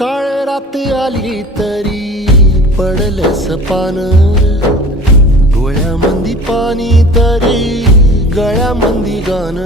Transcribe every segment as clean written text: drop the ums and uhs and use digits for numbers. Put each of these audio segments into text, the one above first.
काळ रात आली तरी पडलंस पान, डोळ्यामंदी पाणी तरी गळ्यामंदी गाण,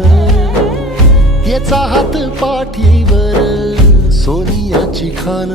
याचा हात पाठीवर सोनियाची खान,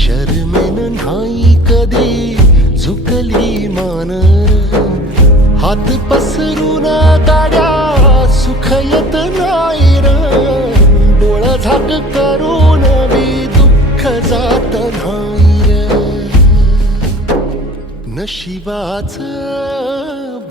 शर्मेन नाही कधी झुकली मान, हात पसरून गाड्या सुख येत नाही र, डोळ झाक करून बी दुःख जात नाही र, नशिबाच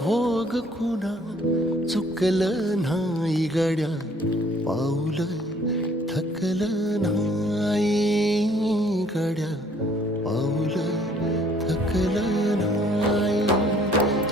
भोग कुणा चुकलं नाही गड्या, पाऊल थकलं नाही गड्या, पाऊल थकलं नाही,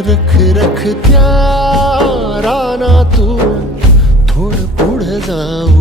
रख रख त्या रानातून थोडं पुढं जाऊ